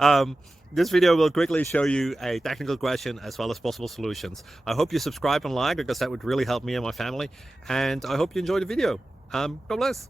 um, this video will quickly show you a technical question as well as possible solutions. I hope you subscribe and like, because that would really help me and my family. And I hope you enjoy the video. God bless.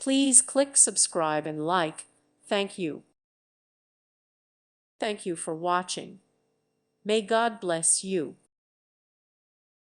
Please click subscribe and like. Thank you. Thank you for watching. May God bless you.